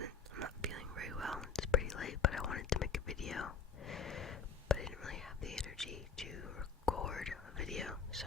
I'm not feeling very well. It's pretty late, but I wanted to make a video. But I didn't really have the energy to record a video, so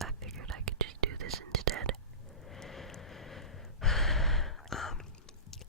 I figured I could just do this instead.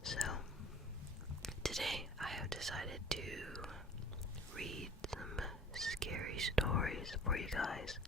So today I have decided to read some scary stories for you guys.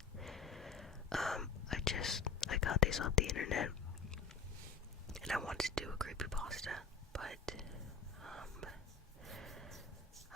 I got these off the internet, and I wanted to do a creepypasta, but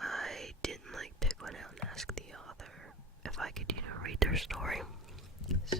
I didn't pick one out and ask the author if I could, read their story. So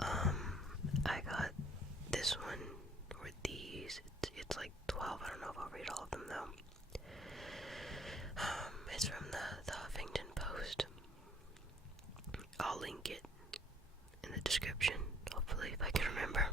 I got this one, or these. It's like 12. I don't know if I'll read all of them though. It's from the Huffington Post. I'll link it in the description, hopefully, if I can remember.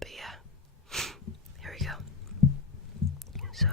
But yeah, here we go. So,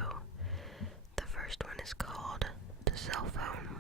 the first one is called The Cell Phone.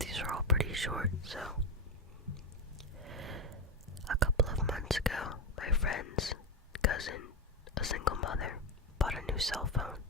These are all pretty short, so. A couple of months ago, my friend's cousin, a single mother, bought a new cell phone.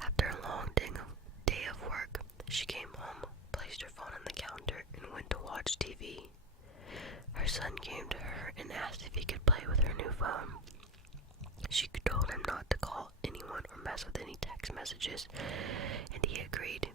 After a long day of work, she came home, placed her phone on the counter, and went to watch TV. Her son came to her and asked if he could play with her new phone. She told him not to call anyone or mess with any text messages, and he agreed.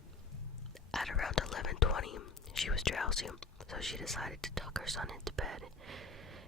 At around 11:20, she was drowsy, so she decided to tuck her son into bed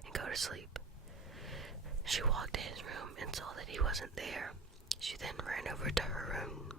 and go to sleep. She walked to his room and saw that he wasn't there. She then ran over to her room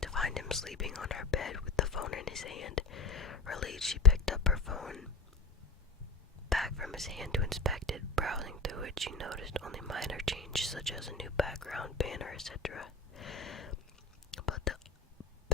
to find him sleeping on her bed with the phone in his hand. Relieved, she picked up her phone back from his hand to inspect it. Browsing through it, she noticed only minor changes such as a new background, banner, etc. But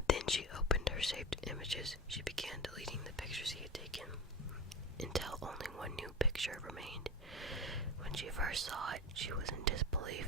then she opened her saved images. She began deleting the pictures he had taken until only one new picture remained. When she first saw it, she was in disbelief.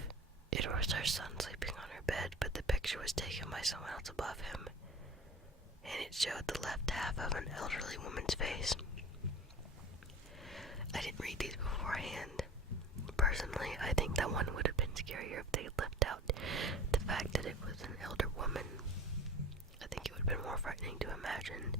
It was her son sleeping on her bed, but the picture was taken by someone else above him, and it showed the left half of an elderly woman's face. I didn't read these beforehand. Personally, I think that one would have been scarier if they had left out the fact that it was an elder woman. I think it would have been more frightening to imagine,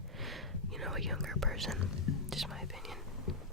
a younger person. Just my opinion.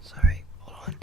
Sorry, hold on.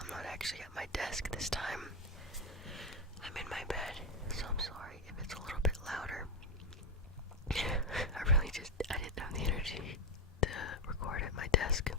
I'm not actually at my desk this time. I'm in my bed, so I'm sorry if it's a little bit louder. I didn't have the energy to record at my desk.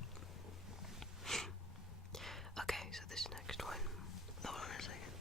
Okay, so this next one, hold on a second.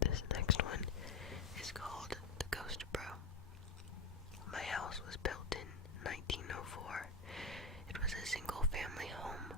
This next one is called The Ghost Bro. My house was built in 1904. It was a single family home,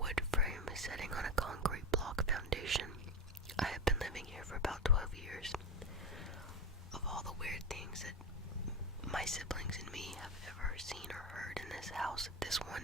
wood frame setting on a concrete block foundation. I have been living here for about 12 years. Of all the weird things that my siblings and me have ever seen or heard in this house, this one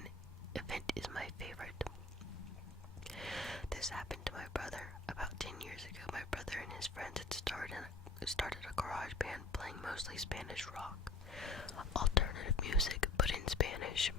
event is my favorite. This happened to my brother about 10 years ago. My brother and his friends had started a garage band playing mostly Spanish rock, alternative music, but in Spanish.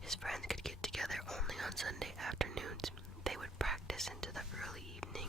His friends could get together only on Sunday afternoons. They would practice into the early evening,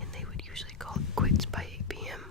and they would usually call it quits by 8 p.m.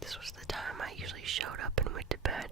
This was the time I usually showed up and went to bed,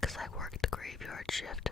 because I worked the graveyard shift.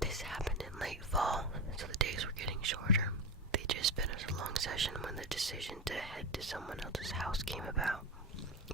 This happened in late fall, so the days were getting shorter. They just finished a long session when the decision to head to someone else's house came about.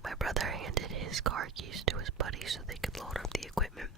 My brother handed his car keys to his buddy so they could load up the equipment.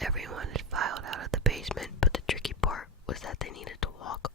Everyone had filed out of the basement, but the tricky part was that they needed to walk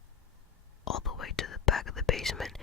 all the way to the back of the basement,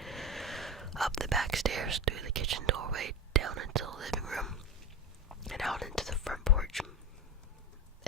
up the back stairs, through the kitchen doorway, down into the living room, and out into the front porch.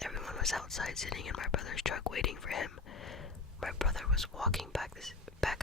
Everyone was outside sitting in my brother's truck waiting for him. My brother was walking back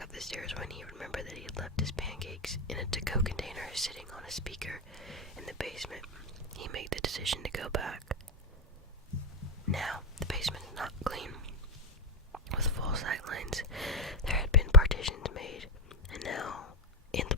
up the stairs when he remembered that he had left his pancakes in a to-go container sitting on a speaker in the basement. He made the decision to go back. Now, the basement is not clean. With full sight lines, there had been partitions made, and now in the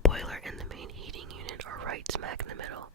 boiler and the main heating unit are right smack in the middle.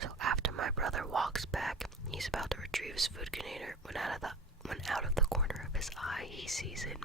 So after my brother walks back, he's about to retrieve his food container. When out of the corner of his eye, he sees it.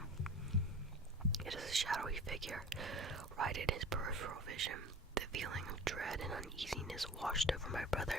It is a shadowy figure, right in his peripheral vision. The feeling of dread and uneasiness washed over my brother.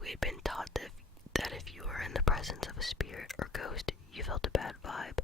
We had been taught that if you were in the presence of a spirit or ghost, you felt a bad vibe,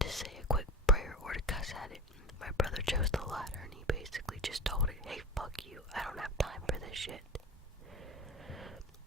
to say a quick prayer or to cuss at it. My brother chose the latter, and he basically just told it, "Hey, fuck you, I don't have time for this shit."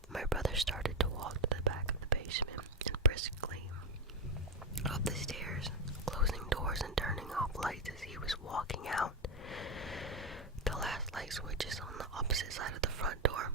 My brother started to walk to the back of the basement and briskly up the stairs, closing doors and turning off lights as he was walking out. The last light switch is on the opposite side of the front door.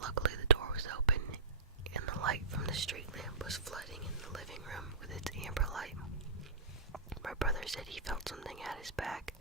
Luckily, the door was open, and the light from the street lamp was flooding in the living room with its amber light. My brother said he felt something at his back,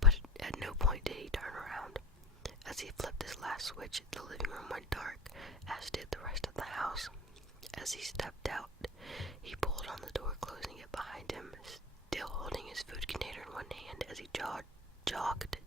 but at no point did he turn around. As he flipped his last switch, the living room went dark, as did the rest of the house. As he stepped out, he pulled on the door, closing it behind him, still holding his food container in one hand as he jogged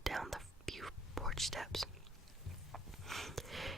down the few porch steps.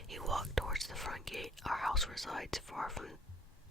He walked towards the front gate. Our house resides far from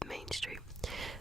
Main Street,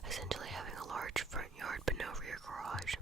essentially having a large front yard but no rear garage.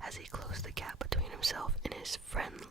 As he closed the gap between himself and his friend-laden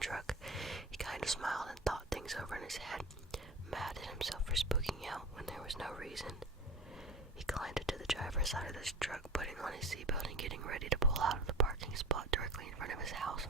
truck, he kind of smiled and thought things over in his head, mad at himself for spooking out when there was no reason. He climbed into the driver's side of this truck, putting on his seatbelt and getting ready to pull out of the parking spot directly in front of his house.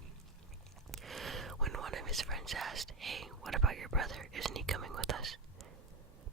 When one of his friends asked, "Hey, what about your brother? Isn't he coming with us?"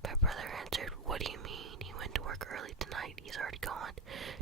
My brother answered, "What do you mean? He went to work early tonight. He's already gone.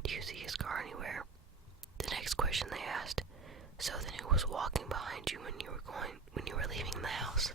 Do you see his car anywhere?" The next question they asked, "So then who was walking behind you when you were leaving the house?"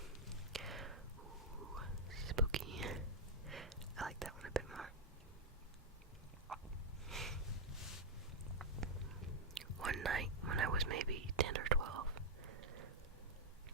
Ooh, spooky. I like that one a bit more. One night when I was maybe 10 or 12.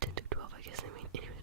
10 to 12, I guess I mean. Anyway.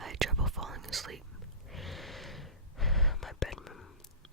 I had trouble falling asleep.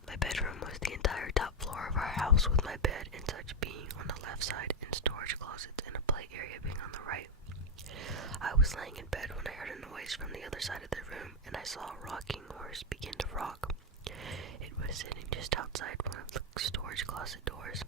My bedroom was the entire top floor of our house, with my bed and such being on the left side and storage closets and a play area being on the right. I was laying in bed when I heard a noise from the other side of the room, and I saw a rocking horse begin to rock. It was sitting just outside one of the storage closet doors.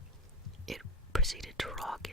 It proceeded to rock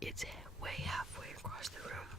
its way halfway across the room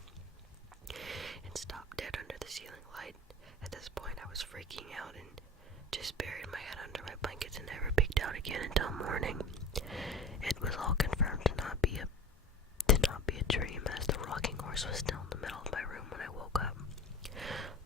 and stopped dead under the ceiling light. At this point, I was freaking out and just buried my head under my blankets and never peeked out again until morning. It was all confirmed to not be a dream, as the rocking horse was still in the middle of my room when I woke up.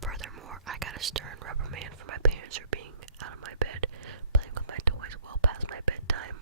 Furthermore, I got a stern reprimand from my parents for being out of my bed, playing with my toys well past my bedtime.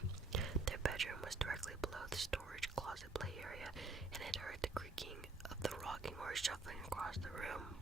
Their bedroom was directly below the storage closet play area, and it heard the creaking of the rocking horse shuffling across the room.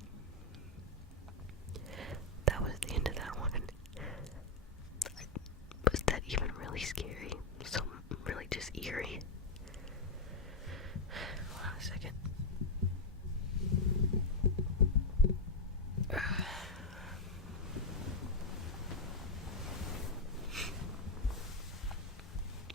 That was the end of that one. Was that even really scary? So really just eerie. Hold on a second.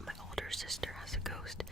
My older sister has a ghost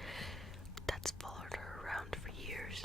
that's followed her around for years.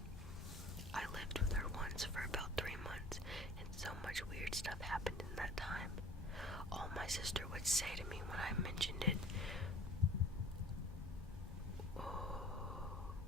I lived with her once for about 3 months, and so much weird stuff happened in that time. All my sister would say to me when I mentioned it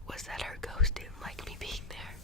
was that her ghost didn't like me being there.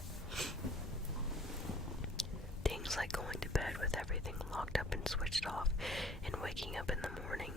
Things like going to bed with everything locked up and switched off, and waking up in the morning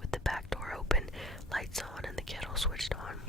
with the back door open, lights on, and the kettle switched on.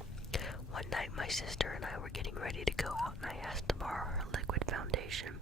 One night, my sister and I were getting ready to go out, and I asked to borrow her liquid foundation.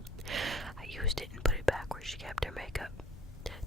I used it and put it back where she kept her makeup.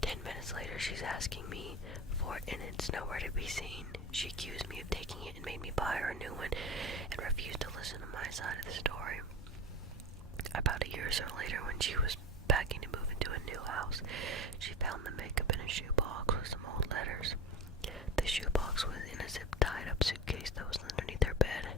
10 minutes later, she's asking me for it, and it's nowhere to be seen. She accused me of taking it and made me buy her a new one, and refused to listen to my side of the story. About a year or so later, when she was packing to move into a new house, she found the makeup in a shoebox with some old letters. The shoebox was in a zip-tied-up suitcase that was underneath her bed.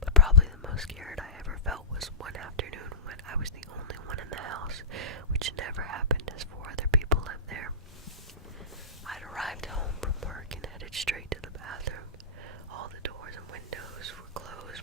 But probably the most scared I ever felt was one afternoon when I was the only one in the house, which never happened as 4 other people lived there. I'd arrived home from work and headed straight to the bathroom. All the doors and windows were closed.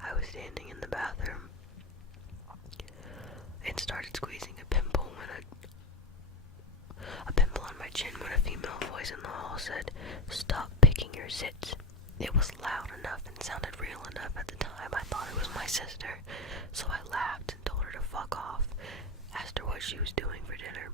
I was standing in the bathroom started squeezing a pimple on my chin when a female voice in the hall said, "Stop picking your zits." It was loud enough and sounded real enough at the time. I thought it was my sister, so I laughed and told her to fuck off. Asked her what she was doing for dinner.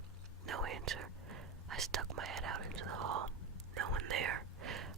No answer. I stuck my head out into the hall. No one there.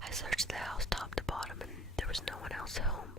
I searched the house top to bottom and there was no one else home.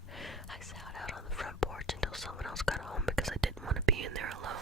I sat out on the front porch until someone else got home because I didn't want to be in there alone.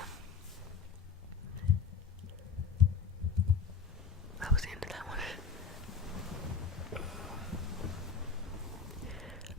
That was the end of that one.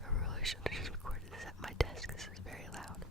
I really should have just recorded this at my desk. This is very loud.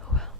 Oh well.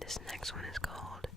This next one is called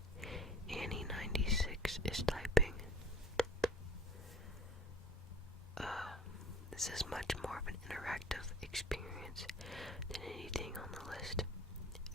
Annie96 is Typing. This is much more of an interactive experience than anything on the list.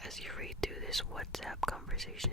As you read through this WhatsApp conversation,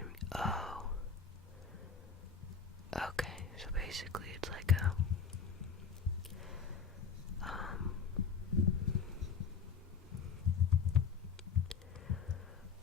okay, so basically it's like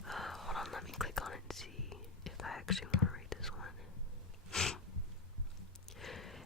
hold on, let me click on it and see if I actually want to read this one.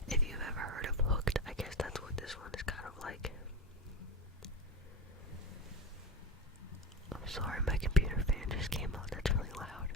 If you've ever heard of Hooked, I guess that's what this one is kind of like. I'm sorry, my computer fan just came on, that's really loud.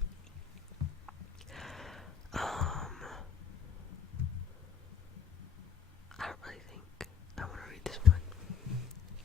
I don't really think I want to read this one.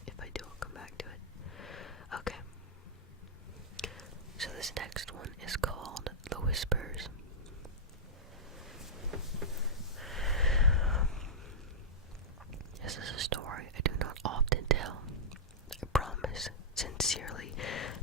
If I do, I'll come back to it. Okay. So this next one is called The Whispers. This is a story I do not often tell. I promise, sincerely,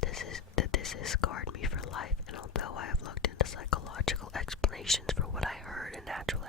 that this has scarred me for life, and although I have looked into psychological explanations for what I heard and natural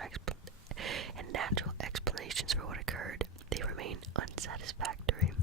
explanations for what occurred, they remain unsatisfactory.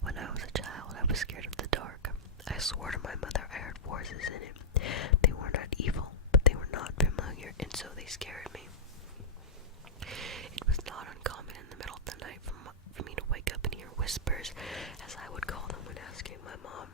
When I was a child, I was scared of the dark. I swore to my mother I heard voices in it. They were not evil, but they were not familiar, and so they scared me. It was not uncommon in the middle of the night for me to wake up and hear whispers, as I would call them when asking my mom.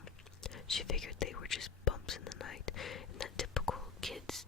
She figured they were just bumps in the night, and that typical kids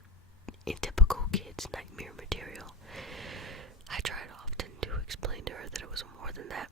nightmare material. I tried often to explain to her that it was more than that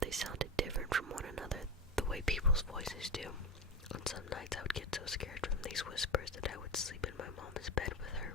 they sounded different from one another, the way people's voices do. On some nights I would get so scared from these whispers that I would sleep in my mom's bed with her.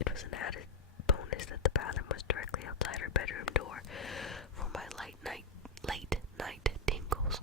It was an added bonus that the bathroom was directly outside her bedroom door for my late night tingles.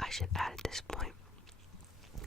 I should add at this point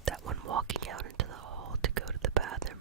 that when walking out into the hall to go to the bathroom,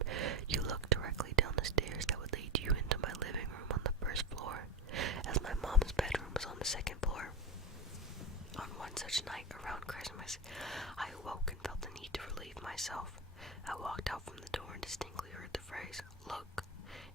you look directly down the stairs that would lead you into my living room on the first floor, as my mom's bedroom was on the second floor. On one such night around Christmas, I awoke and felt the need to relieve myself. I walked out from the door and distinctly heard the phrase, "Look."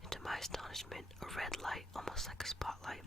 And to my astonishment, a red light, almost like a spotlight,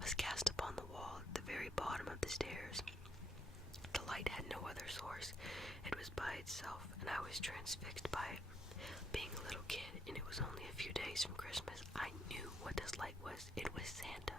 was cast upon the wall at the very bottom of the stairs. The light had no other source. It was by itself, and I was transfixed by it. Being a little kid, and it was only a few days from Christmas, I knew what this light was. It was Santa.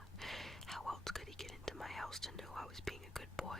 How else could he get into my house to know I was being a good boy?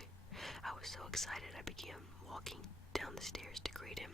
I was so excited I began walking down the stairs to greet him,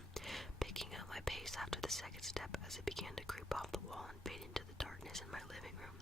picking up my pace after the second step as it began to creep off the wall and fade into the darkness in my living room.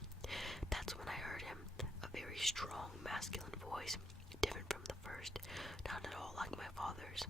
That's when I heard him, a very strong, masculine voice, different from the first, not at all like my father's.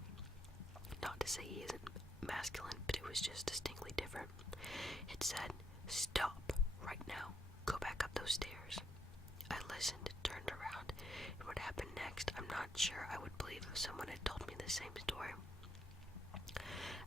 Not to say he isn't masculine, but it was just distinctly different. It said, "Stop, right now, go back up those stairs." I listened, turned around, and what happened next, I'm not sure I would believe if someone had told me the same story.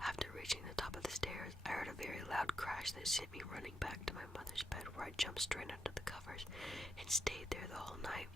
After reaching the top of the stairs, I heard a very loud crash that sent me running back to my mother's bed, where I jumped straight under the covers and stayed there the whole night.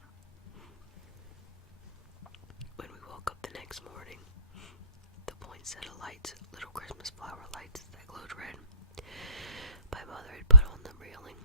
When we woke up the next morning, the poinsettia lights, little Christmas flower lights that glowed red, my mother had put on the railing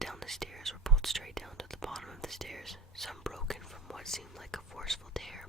down the stairs were pulled straight down to the bottom of the stairs, some broken from what seemed like a forceful tear.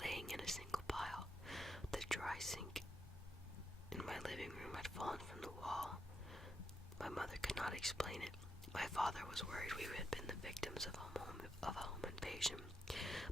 Laying in a single pile, the dry sink in my living room had fallen from the wall. My mother could explain it. My father was worried we had been the victims of a home invasion.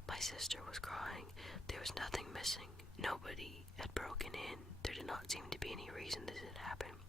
My sister was crying. There was nothing missing. Nobody had broken in. There did not seem to be any reason this had happened.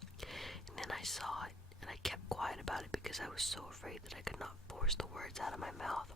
And then I saw it, and I kept quiet about it because I was so afraid that I could not force the words out of my mouth.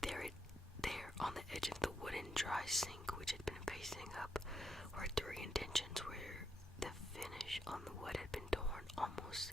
There, on the edge of the wooden dry sink, which had been facing up, were 3 indentions where the finish on the wood had been torn, almost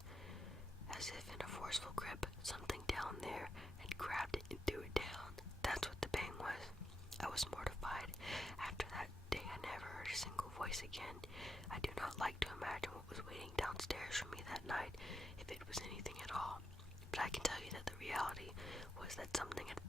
as if in a forceful grip. Something down there had grabbed it and threw it down. That's what the bang was. I was mortified. After that day, I never heard a single voice again. I do not like to imagine what was waiting downstairs for me that night, if it was anything at all. But I can tell you that the reality was that something had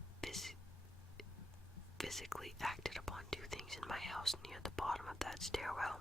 physically acted upon 2 things in my house near the bottom of that stairwell.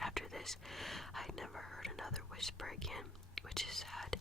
After this, I had never heard another whisper again, which is sad,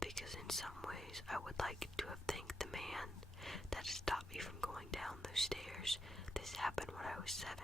because in some ways I would like to have thanked the man that stopped me from going down those stairs. This happened when I was 7.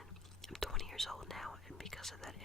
I'm 20 years old now, and because of that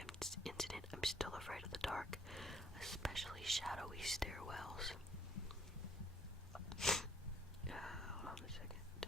incident, I'm still afraid of the dark, especially shadowy stairwells. Hold on a second.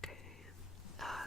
Okay.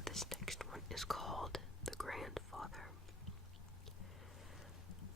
This next one is called The Grandfather.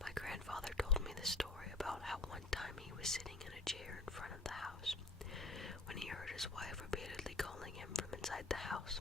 My grandfather told me the story about how one time he was sitting in a chair in front of the house when he heard his wife repeatedly calling him from inside the house.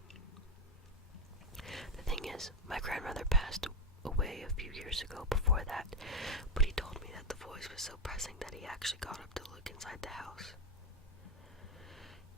The thing is, my grandmother passed away a few years ago before that, but he told me that the voice was so pressing that he actually got up to look inside the house.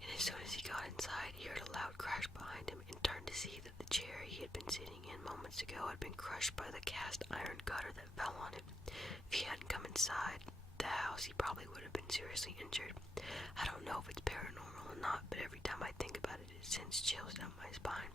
And as soon as he got inside, he heard a loud crash behind him and turned to see that the chair he had been sitting in moments ago had been crushed by the cast iron gutter that fell on him. If he hadn't come inside the house, he probably would have been seriously injured. I don't know if it's paranormal or not, but every time I think about it, it sends chills down my spine.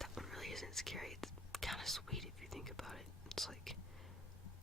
That one really isn't scary. It's kind of sweet if you think about it. It's like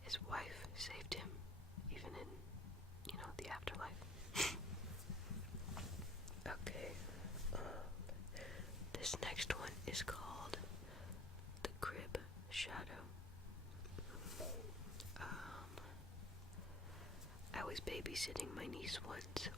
his wife saved him, even in, the afterlife. Okay, this next one is called The Crib Shadow. I was babysitting my niece once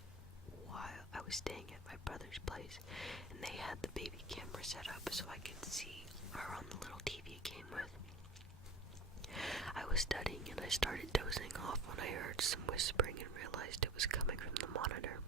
while I was staying at my brother's place, and they had the baby camera set up so I could see her on the little TV it came with. I was studying and I started dozing off when I heard some whispering and realized it was coming from the monitor.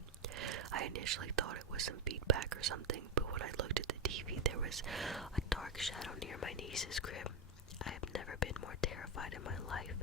I initially thought it was some feedback or something, but when I looked at the TV, there was a dark shadow near my niece's crib. I have never been more terrified in my life,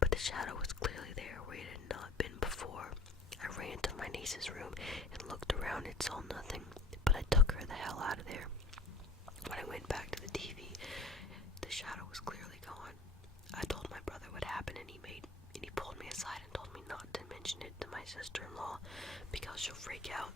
but the shadow was clearly there where it had not been before. I ran to my niece's room and looked around and saw nothing, but I took her the hell out of there. When I went back to the TV, the shadow was clearly gone. I told my brother what happened, and he pulled me aside and told me not to mention it to my sister-in-law because she'll freak out,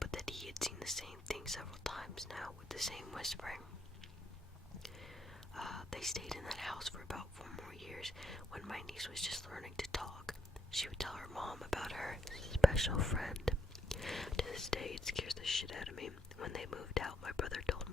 but that he had seen the same thing several times now with the same whispering. They stayed in that house for about 4 more years when my niece was just learning to talk. She would tell her mom about her special friend. To this day, it scares the shit out of me. When they moved out, my brother told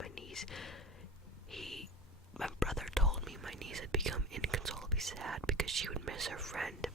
me my niece had become inconsolably sad because she would miss her friend.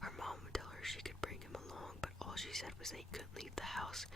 Her mom would tell her she could bring him along, but all she said was they couldn't leave the house.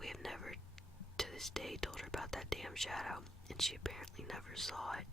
We have never, to this day, told her about that damn shadow, and she apparently never saw it.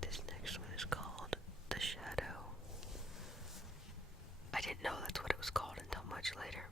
This next one is called The Shadow. I didn't know that's what it was called until much later.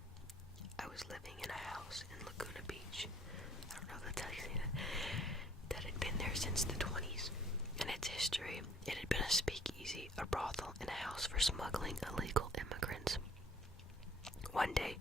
I was living in a house in Laguna Beach. I don't know if that's how you say that had been there since the 20s. In its history, it had been a speakeasy, a brothel, and a house for smuggling illegal immigrants. One day,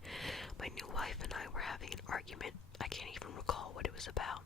my new wife and I were having an argument. I can't even recall what it was about.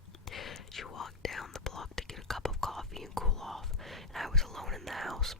She walked down the block to get a cup of coffee and cool off, and I was alone in the house.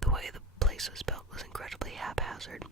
The way the place was built was incredibly haphazard.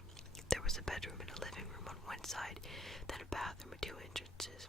There was a bedroom and a living room on one side, then a bathroom with 2 entrances.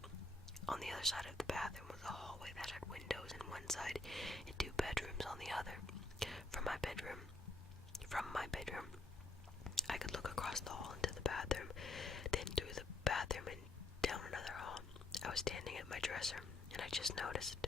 On the other side of the bathroom was a hallway that had windows in one side and 2 bedrooms on the other. From my bedroom, I could look across the hall into the bathroom, then through the bathroom and dresser, and I just noticed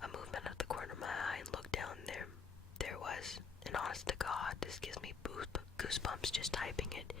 a movement at the corner of my eye and looked down there. There was, and honest to God, this gives me goosebumps just typing it.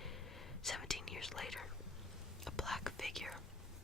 17 years later, a black figure.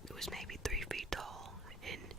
It was maybe 3 feet tall and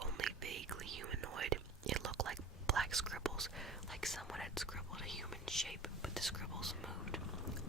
only vaguely humanoid. It looked like black scribbles, like someone had scribbled a human shape, but the scribbles moved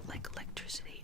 like electricity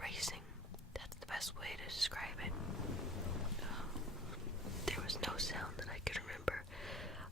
racing. That's the best way to describe it. There was no sound that I could remember.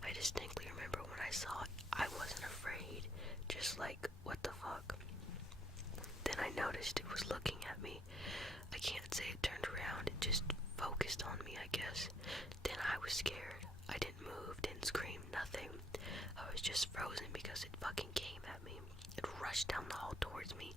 I distinctly remember when I saw it, I wasn't afraid, just like, what the fuck? Then I noticed it was looking at me. I can't say it turned around, it just focused on me, I guess. Then I was scared. I didn't move, didn't scream, nothing. I was just frozen because it fucking came at me. It rushed down the hall towards me.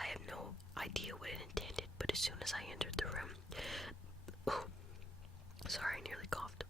I had no idea what it intended, but as soon as I entered the room... Sorry, I nearly coughed.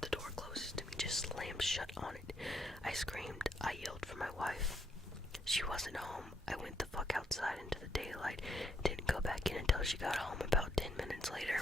The door closest to me just slammed shut on it. I screamed. I yelled for my wife. She wasn't home. I went the fuck outside into the daylight. Didn't go back in until she got home about 10 minutes later.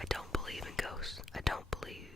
I don't believe in ghosts. I don't believe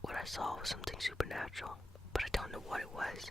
what I saw was something supernatural. But I don't know what it was.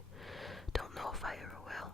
Don't know if I ever will.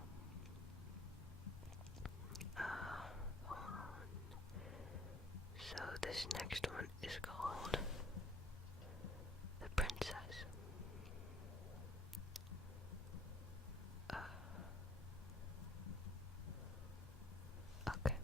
Hold on. So this next one is called The Princess. Okay.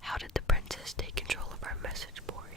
How did the princess take control of our message board?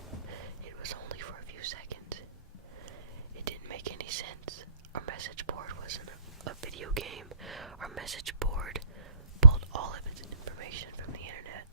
It was only for a few seconds. It didn't make any sense. Our message board wasn't a video game. Our message board pulled all of its information from the internet.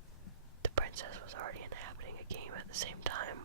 The princess was already inhabiting a game at the same time.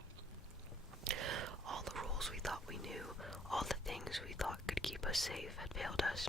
All the rules we thought we knew, all the things we thought could keep us safe had failed us.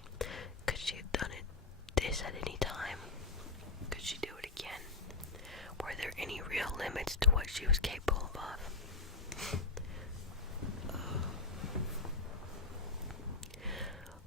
Could she have done this at any time? Could she do it again? Were there any real limits to what she was capable of?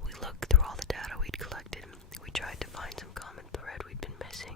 We looked through all the data we'd collected. We tried to find some common thread we'd been missing.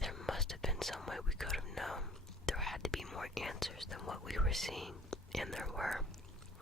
There must have been some way we could have known. There had to be more answers than what we were seeing, and there were.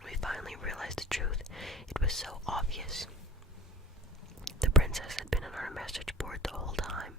We finally realized the truth. It was so obvious. The princess had been on our message board the whole time.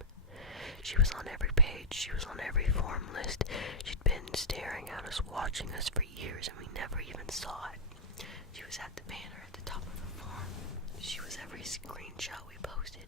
She was on every page. She was on every forum list. She'd been staring at us, watching us for years, and we never even saw it. She was at the banner at the top of the forum. She was every screenshot we posted,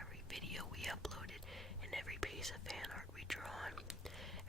every video we uploaded, and every piece of fan art we drawn.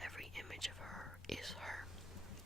Every image of her is her.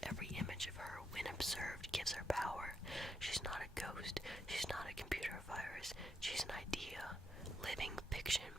Every image of her, when observed, gives her power. She's not a ghost. She's not a computer virus. She's an idea, living fiction.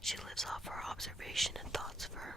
She lives off our observation and thoughts of her.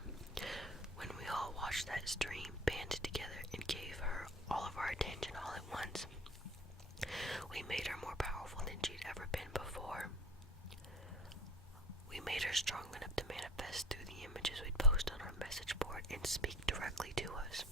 When we all watched that stream, banded together, and gave her all of our attention all at once, we made her more powerful than she'd ever been before. We made her strong enough to manifest through the images we'd post on our message board and speak directly to us.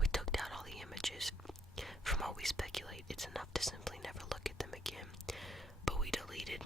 We took down all the images. From what we speculate, it's enough to simply never look at them again. But we deleted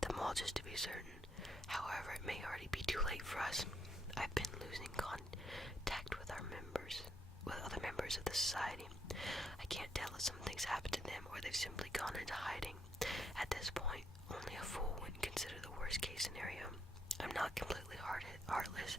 them all just to be certain. However, it may already be too late for us. I've been losing contact with other members of the society. I can't tell if something's happened to them or they've simply gone into hiding. At this point, only a fool would consider the worst case scenario. I'm not completely heartless.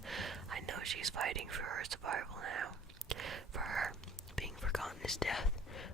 I know she's fighting for her survival now. For her, being forgotten is death.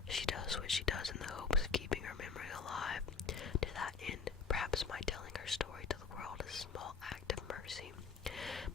She does what she does in the hopes of keeping her memory alive. To that end, perhaps my telling her story to the world is a small act of mercy.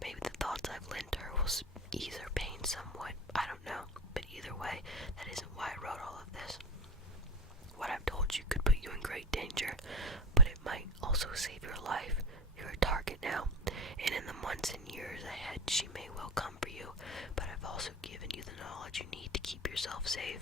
Maybe the thoughts I've lent her will ease her pain somewhat. I don't know. But either way, that isn't why I wrote all of this. What I've told you could put you in great danger, but it might also save your life. You're a target now, and in the months and years ahead, she may well come for you, but I've also given you the knowledge you need to keep yourself safe.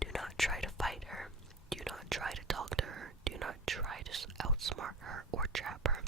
Do not try to fight her. Do not try to talk to her. Do not try to outsmart her or trap her.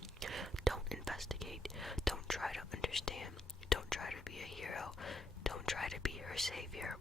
Don't investigate. Don't try to understand. Don't try to be a hero. Don't try to be her savior.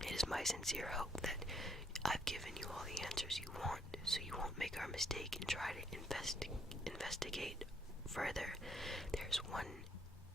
It is my sincere hope that I've given you all the answers you want, so you won't make our mistake and try to investigate further. There's one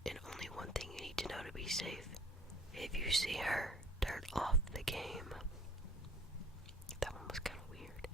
and only one thing you need to know to be safe. If you see her, turn off the game. That one was kind of weird.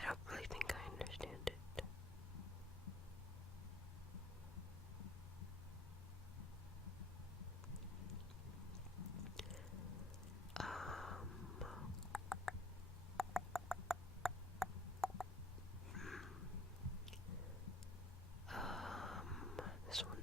I don't really think I understand it.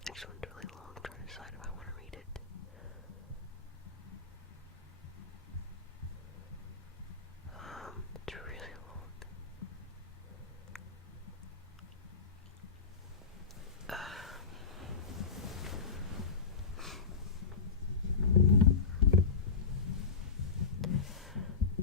Next one's really long. I'm trying to decide if I want to read it. It's really long.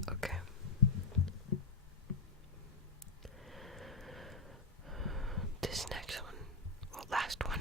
Okay. This next one, well, last one.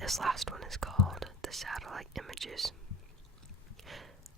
This last one is called the satellite images.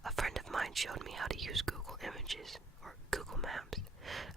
A friend of mine showed me how to use Google Images, or Google Maps.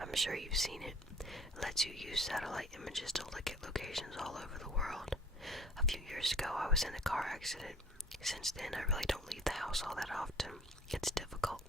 I'm sure you've seen it. It lets you use satellite images to look at locations all over the world. A few years ago, I was in a car accident. Since then, I really don't leave the house all that often. It's difficult,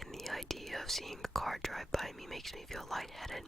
and the idea of seeing a car drive by me makes me feel lightheaded.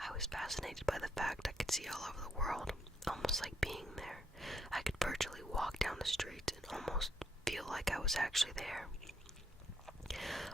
I was fascinated by the fact I could see all over the world, almost like being there. I could virtually walk down the streets and almost feel like I was actually there.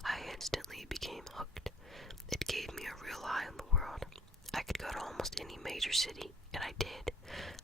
I instantly became hooked. It gave me a real eye on the world. I could go to almost any major city, and I did.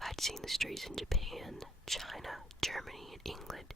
I'd seen the streets in Japan, China, Germany, and England,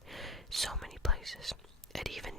so many places. I'd even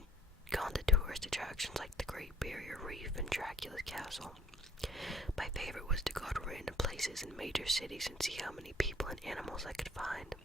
gone to tourist attractions like the Great Barrier Reef and Dracula's Castle. My favorite was to go to random places in major cities and see how many people and animals I could find.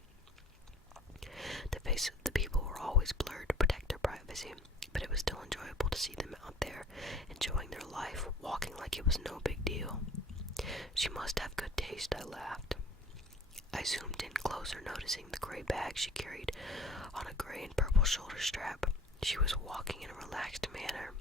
The faces of the people were always blurred to protect their privacy, but it was still enjoyable to see them out there, enjoying their life, walking like it was no big deal. She must have good taste, I laughed. I zoomed in closer, noticing the gray bag she carried on a gray and purple shoulder strap. She was walking in a relaxed manner,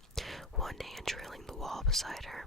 one hand trailing the wall beside her.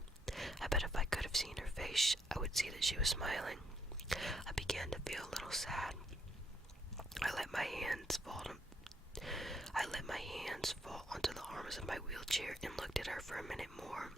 I bet if I could have seen her face, I would see that she was smiling. I began to feel a little sad. I let my hands fall onto the arms of my wheelchair and looked at her for a minute more.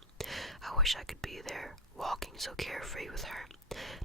I wish I could be there, walking so carefree with her.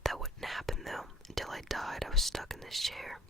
That wouldn't happen though. Until I died, I was stuck in this chair.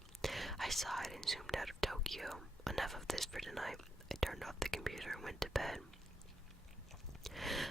I sighed and zoomed out of Tokyo. Enough of this for tonight. I turned off the computer and went to bed.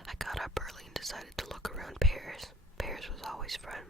I got up early and decided to look around Paris. Paris was always fun.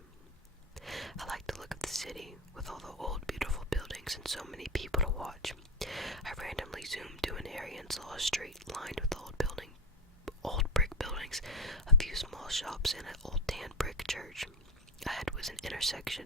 I liked the look of the city, with all the old beautiful buildings and so many people to watch. I randomly zoomed to an area and saw a street lined with old brick buildings, a few small shops, and an old tan brick church. Ahead was an intersection,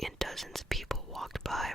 and dozens of people walked by.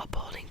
A balding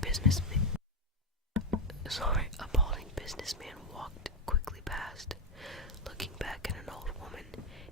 businessman walked quickly past, looking back at an old woman,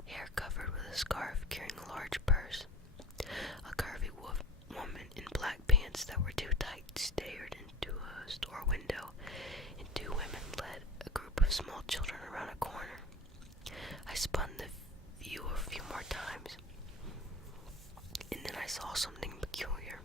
hair covered with a scarf, carrying a large purse. A curvy woman in black pants that were too tight stared into a store window, and two women led a group of small children around a corner. I spun the view a few more times, and then I saw something peculiar.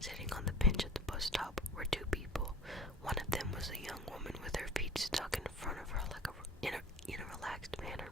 Sitting on the bench at the bus stop were two people. One of them was a young woman with her feet stuck in front of her like in a relaxed manner.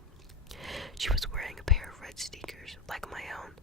She was wearing a pair of red sneakers, like my own.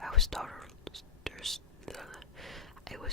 I was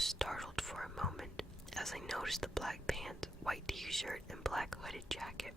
startled for a moment as I noticed the black pants, white t-shirt, and black hooded jacket.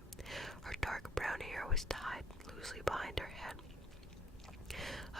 Her dark brown hair was tied loosely behind her head.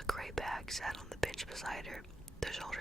A gray bag sat on the bench beside her, the shoulder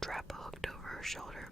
strap hooked over her shoulder.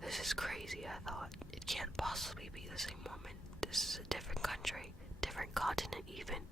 This is crazy, I thought. It can't possibly be the same woman. This is a different country, different continent even.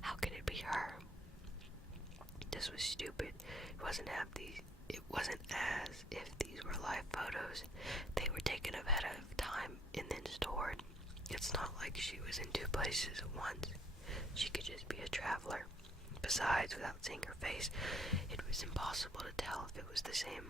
How could it be her? This was stupid. It wasn't as if these were live photos. They were taken ahead of time and then stored. It's not like she was in two places at once. She could just be a traveler. Besides, without seeing her face, it was impossible to tell if it was the same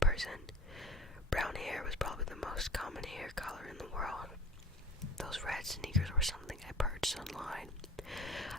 person. Brown hair was probably the most common hair color in the world. Those red sneakers were something I purchased online.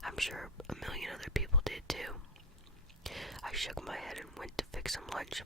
I'm sure a million other people did it too. I shook my head and went to fix some lunch.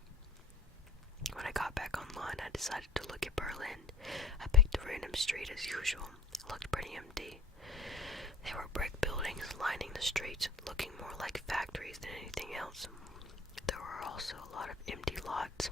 When I got back online, I decided to look at Berlin. I picked a random street as usual. It looked pretty empty. There were brick buildings lining the streets, looking more like factories than anything else. There were also a lot of empty lots,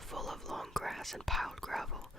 full of long grass and piled gravel.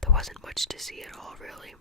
There wasn't much to see at all, really.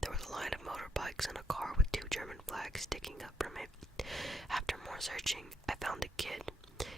There was a line of motorbikes and a car with 2 German flags sticking up from it. After more searching, I found a kid.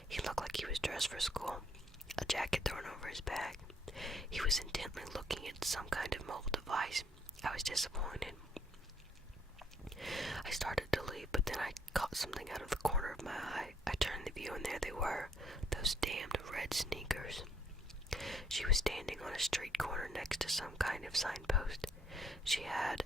He looked like he was dressed for school, a jacket thrown over his bag. He was intently looking at some kind of mobile device. I was disappointed. I started to leave, but then I caught something out of the corner of my eye. I turned the view, and there they were, those damned red sneakers. She was standing on a street corner next to some kind of signpost. She had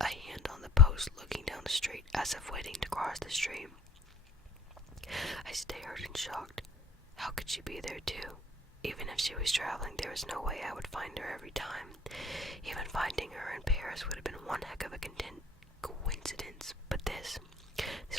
a hand on the post looking down the street as if waiting to cross the stream. I stared in shock. How could she be there too? Even if she was traveling, there was no way I would find her every time. Even finding her in Paris would have been one heck of a coincidence. But this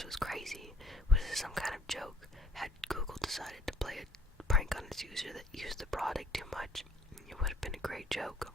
was crazy. Was this some kind of joke? Had Google decided to play a prank on its user that used the product too much? It would have been a great joke.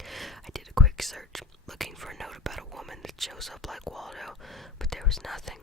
I did a quick search, looking for a note about a woman that shows up like Waldo, but there was nothing.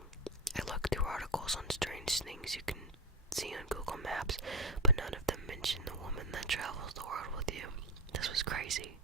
I looked through articles on strange things you can see on Google Maps, but none of them mentioned the woman that travels the world with you. This was crazy.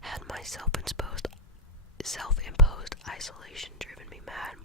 Had my self-imposed isolation driven me mad?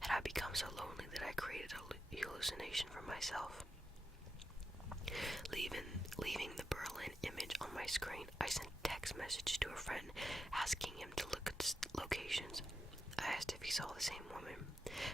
Had I become so lonely that I created a hallucination for myself? Leaving the Berlin image on my screen, I sent a text message to a friend asking him to look at locations. I asked if he saw the same woman.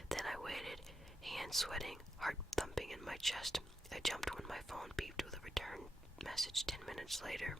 Then I waited, hands sweating, heart thumping in my chest. I jumped when my phone beeped with a return message 10 minutes later.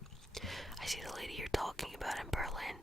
I see the lady you're talking about in Berlin.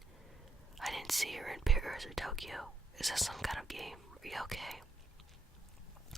I didn't see her in Paris or Tokyo. Is this some kind of game? Are you okay?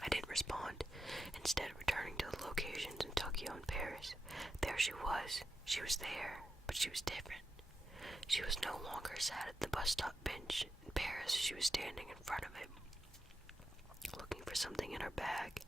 I didn't respond, instead returning to the locations in Tokyo and Paris. There she was. She was there, but she was different. She was no longer sat at the bus stop bench. In Paris, she was standing in front of it, looking for something in her bag.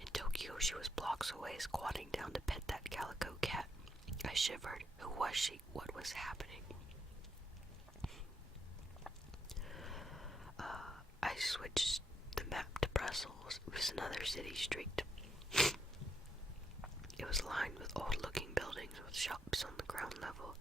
In Tokyo, she was blocks away, squatting down to pet that calico cat. I shivered. Who was she? What was happening? I switched the map to Brussels. It was another city street. It was lined with old-looking buildings with shops on the ground level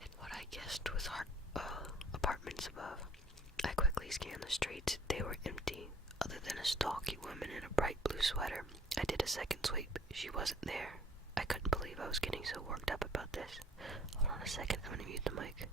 and what I guessed was apartments above. I quickly scanned the streets. They were empty, other than a stalky woman in a bright blue sweater. I did a second sweep. She wasn't there. I couldn't believe I was getting so worked up about this. Hold on a second. I'm gonna mute the mic.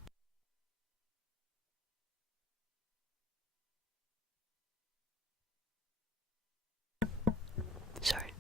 Sorry,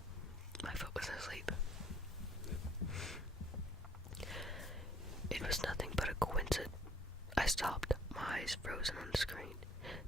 my foot was asleep. It was nothing but a coincidence. I stopped, my eyes frozen on the screen.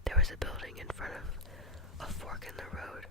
There was a building in front of a fork in the road,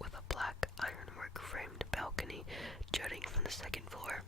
with a black ironwork framed balcony jutting from the second floor.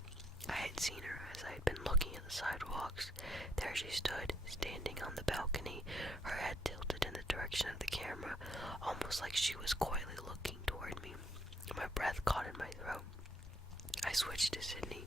I had seen her as I had been looking at the sidewalks. There she stood, standing on the balcony, her head tilted in the direction of the camera, almost like she was coyly looking toward me. My breath caught in my throat. I switched to Sydney.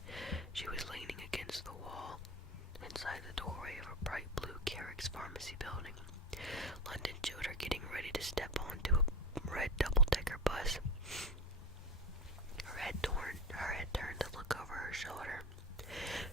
She was leaning against the wall, inside the doorway of a bright blue Carrick's pharmacy building. London showed her getting ready to step onto a red double-decker bus. Her head turned to look over her shoulder.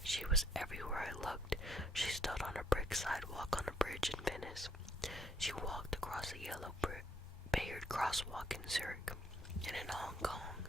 She was everywhere I looked. She stood on a brick sidewalk on a bridge in Venice. She walked across a yellow barriered crosswalk in Zurich and in Hong Kong.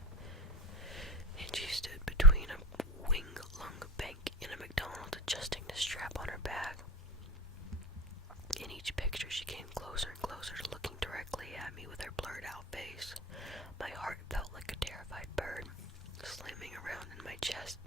And she stood between a Wing Lung bank and a McDonald's, adjusting the strap on her bag. In each picture, she came closer and closer to looking directly at me with her blurred-out face. My heart felt like a terrified bird, slamming around in my chest.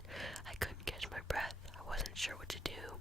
I couldn't catch my breath. I wasn't sure what to do.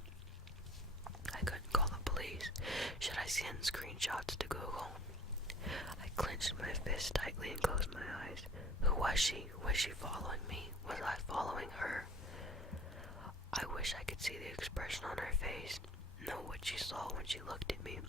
I couldn't call the police. Should I send screenshots to Google? I clenched my fist tightly and closed my eyes. Who was she? Was she following me? Was I following her? I wish I could see the expression on her face, know what she saw when she looked at me.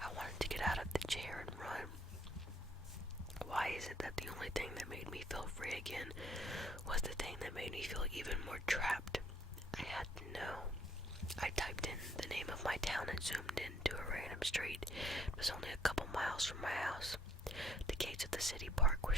I to get out of the chair and run. Why is it that the only thing that made me feel free again was the thing that made me feel even more trapped? I had to know. I typed in the name of my town and zoomed into a random street. It was only a couple miles from my house. The gates of the city park were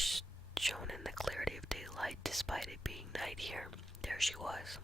shown in the clarity of daylight despite it being night here. There she was.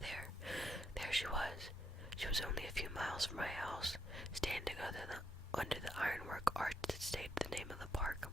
There she was. She was only a few miles from my house, standing under the ironwork arch that stated the name of the park.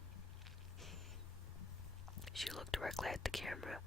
She looked directly at the camera,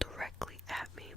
directly at me.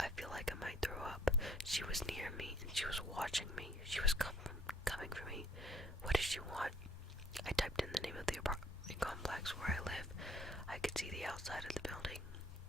I feel like I might throw up. She was near me, and she was watching me. She was coming for me. What did she want? I typed in the name of the apartment complex where I live. I could see the outside of the building.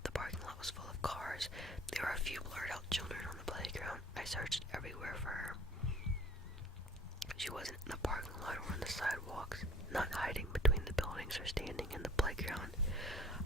The parking lot was full of cars. There were a few blurred out children on the playground. I searched everywhere for her. She wasn't in the parking lot or on the sidewalks, not hiding between the buildings or standing in the playground.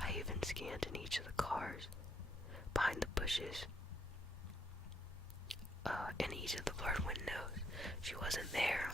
I even scanned in each of the cars, behind the bushes, in each of the blurred windows. She wasn't there.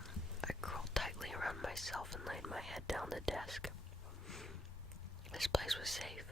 I curled tightly around myself and laid my head down the desk. This place was safe.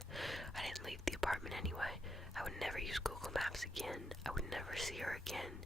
I didn't leave the apartment anyway. I would never use Google Maps again. I would never see her again.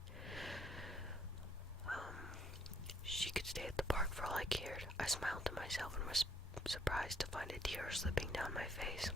She could stay at the park for all I cared. I smiled to myself and was surprised to find a tear slipping down my face.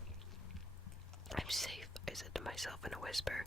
I'm safe, I said to myself in a whisper.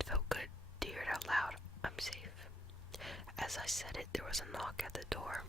It felt good to hear it out loud. I'm safe. As I said it, there was a knock at the door.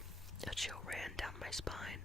A chill ran down my spine.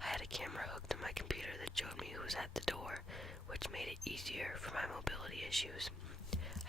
I had a camera hooked to my computer that showed me who was at the door, which made it easier for my mobility issues.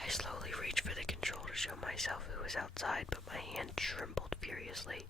I slowly reached for the control to show myself who was outside, but my hand trembled furiously.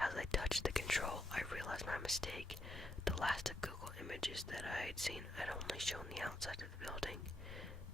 As I touched the control, I realized my mistake. The last of Google images that I had seen had only shown the outside of the building.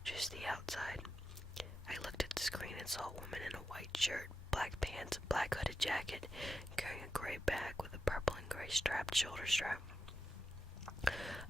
Just the outside. I looked at the screen and saw a woman in a white shirt, black pants, a black hooded jacket, carrying a gray bag with a purple and gray strapped shoulder strap.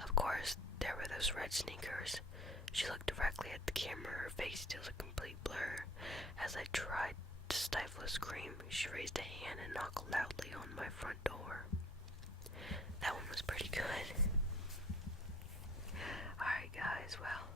Of course, there were those red sneakers. She looked directly at the camera, her face still a complete blur. As I tried to stifle a scream, she raised a hand and knocked loudly on my front door. That one was pretty good. Alright guys, well,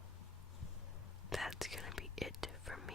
that's gonna be it for me.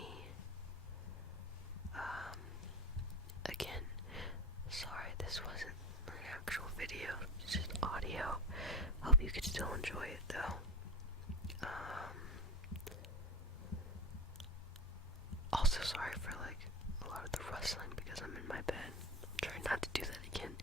Again, sorry this wasn't an actual video, it's just audio. Hope you could still enjoy it though. Also sorry for like a lot of the rustling because I'm in my bed. I'm trying not to do that again.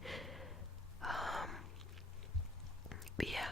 But yeah,